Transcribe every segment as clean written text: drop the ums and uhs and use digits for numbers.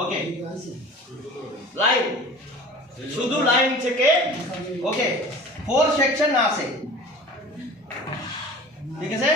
ওকে line শুধু line থেকে ওকে 4 section আছে ঠিক আছে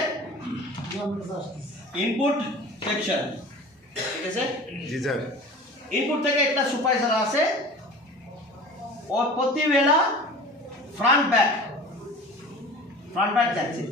ইনপুট সেকশন ঠিক আছে জি স্যার ইনপুট থেকে একটা সুপারভাইজার আছে ও প্রতিবেলা ফ্রন্ট ব্যাক যাচ্ছে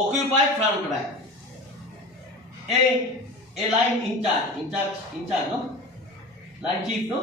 অকুপাই ফ্রন্ট ব্যাক এই line in charge no line chief no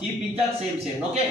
chief in charge same okay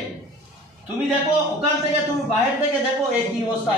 তুমি দেখো ওখান থেকে তুমি বাইরে থেকে দেখো এই কি অবস্থা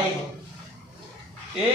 এ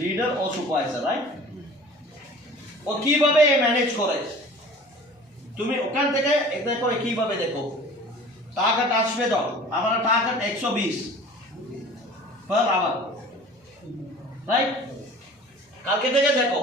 লিডার ও সুপারভাইজার রাইট ও কিভাবে ম্যানেজ করে তুমি ওখান থেকে দেখো কিভাবে দেখো টার্গেট আসবে তো আমার টার্গেট 120 পার আওয়ার রাইট কালকে থেকে দেখো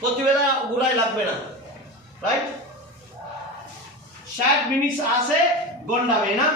প্রতিবেলা ঘুরাই লাগবে না রাইট 60 মিনিট আসে গন্ডাবে না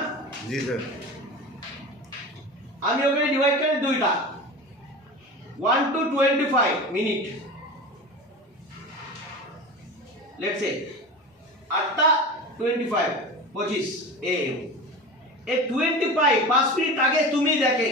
জি স্যার আমি ওকে ডিভাইড করি দুইটা 1 to 25 minute let's say 8:25 AM A 25 5 minute आगे तुम ही देखे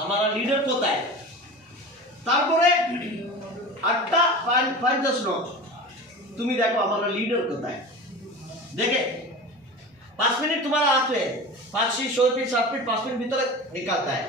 हमारा लीडर কোথায় তারপরে 8:50 তুমি দেখো हमारा लीडर কোথায় देखे 5 मिनट तुम्हारा हाथ में 5 से 6 मिनट 7 मिनट 5 मिनट भीतर निकलता है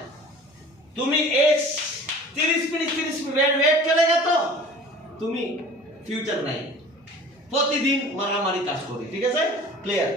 तुम्हें 30 मिनट वेट करेगा तो तुम्हें ফিউচার নাই প্রতিদিন মারামারি কাজ করি ঠিক আছে ক্লিয়ার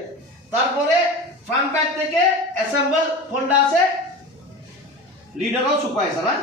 তারপরে ফ্রন্ট ব্যাক থেকে অ্যাসেম্বল কোনটা আছে লিডার ও সুপারভাইজার হ্যাঁ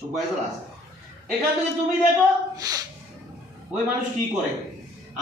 সুপারভাইজার আছে এখান থেকে তুমি দেখো ওই মানুষ কি করে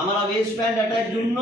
আমরা ওয়েস্ট ব্যান্ড অ্যাটাক জন্য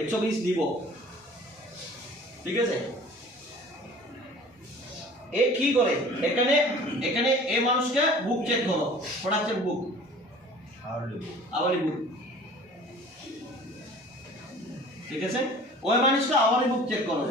120 দিব ঠিক আছে এ কি করে এখানে এই মানুষকে বুক চেক করো প্রোডাকশন বুক আওয়ারলি বুক ঠিক আছে ওই মানুষটা আওয়ারলি বুক চেক করো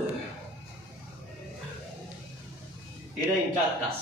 এটা ইনচার্জ কাজ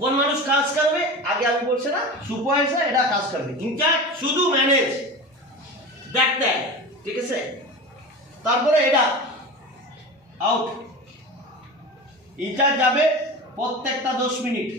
কোন মানুষ কাজ করবে আগে আমি বলছি না সুপারভাইজার এটা কাজ করবে ইনচার্জ শুধু ম্যানেজ দেখতে ঠিক আছে তারপরে এটা আউট ইনচার্জ যাবে প্রত্যেকটা 10 মিনিট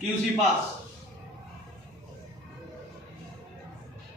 কিউসি পাস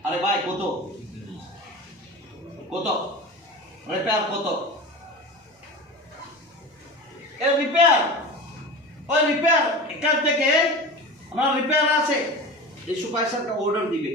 আরে ভাই কত রিপেয়ার কত রিপেয়ার এখান থেকে আমার রিপেয়ার আছে এই সুপারভাইজারটা অর্ডার দিবে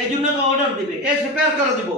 এই জন্য তো অর্ডার দিবে এই রিপেয়ার করে দিব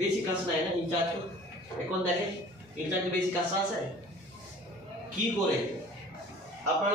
বেশি কাজ নাই না ইনচার্জ এখন দেখে ইনচার্জ বেশি কাজ আছে কি করে আপনার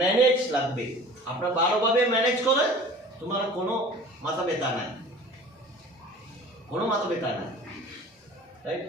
ম্যানেজ লাগবে আপনার ভালোভাবে ম্যানেজ করে তোমার কোনো মাথা ব্যথা নাই রাইট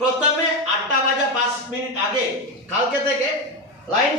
প্রথমে 8:05 আগে কালকে থেকে লাইন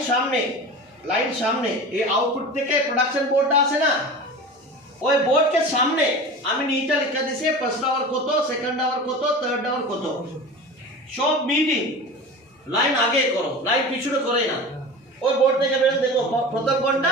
সামনে এই আউটপুট থেকে প্রোডাকশন বোর্ডটা আছে না ওই বোর্ডকে সামনে আমি নিচে লিখে দিছি ফার্স্ট আওয়ার কত সেকেন্ড আওয়ার কত থার্ড আওয়ার কত সব মিটিং লাইন আগে করো লাইন পিছনে করে না ওই বোর্ড থেকে বের দেখো প্রথম ঘন্টা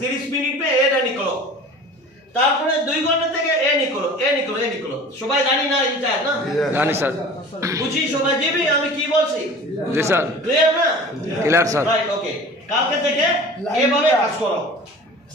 30 মিনিট পে এটা নিকলো তারপরে 2 ঘন্টা থেকে এ নিকলো সবাই জানি না ইনচার্জ না জানি স্যার বুঝি সবাই জিবি আমি কি বলছি জি স্যার ক্লিয়ার না ক্লিয়ার স্যার রাইট ওকে কালকে থেকে এভাবে কাজ করো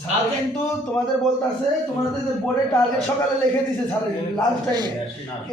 স্যার কিন্তু তোমাদের বলতাছে তোমাদের যে বোর্ডে টার্গেট সকালে লিখে দিয়েছে স্যার লাঞ্চ টাইমে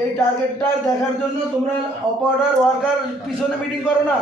এই টার্গেটটা দেখার জন্য তোমরা অপারেটর ওয়ার্কার পিছনে মিটিং করো না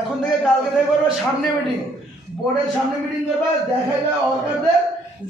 এখন থেকে কালকে থেকে করবে সামনে মিটিং বোর্ডের সামনে মিটিং করবে দেখাইলে ওয়ার্কারদের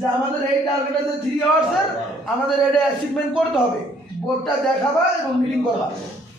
যে আমাদের এই টার্গেট আছে 3 আওয়ার্সের আমাদের এটা অ্যাচিভমেন্ট করতে হবে বোর্ডটা দেখাবা এবং মিটিং করবা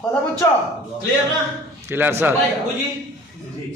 কথা বুঝছো ক্লিয়ার না ক্লিয়ার স্যার বুঝি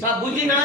স্যার বুঝি না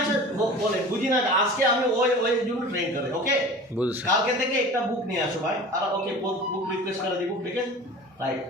বলে বুঝি না আজকে আমি ওই জন্য ট্রেন করে ওকে বুঝছি কালকে থেকে একটা বুক নিয়ে আসো ভাই আর ওকে বুক রিকোয়েস্ট করে দিব ঠিক আছে রাইট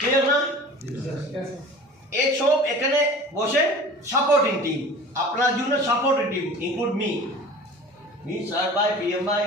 ক্লিয়ার না এই সব এখানে বসে সাপোর্টিং টিম, আপনার জন্য supporting team include me sir ভাই, পিএম ভাই,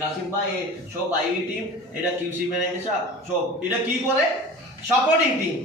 কাসিম ভাই, সব আইডি টিম, এটা কিউসি ম্যানেজার সব, এটা কি করে সাপোর্টিং টিম।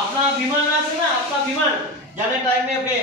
আপনার বিমান আছে না, আপনার বিমান জানে টাইমে ওকে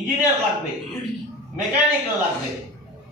ইঞ্জিনিয়ার লাগবে, মেকানিক্যাল লাগবে,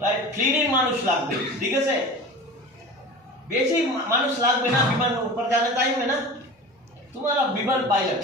রাইট, ক্লিনিং মানুষ লাগবে, ঠিক আছে, বেশি মানুষ লাগবে না विमान ऊपर जाने टाइम में ना, तुम्हारा विमान पायलट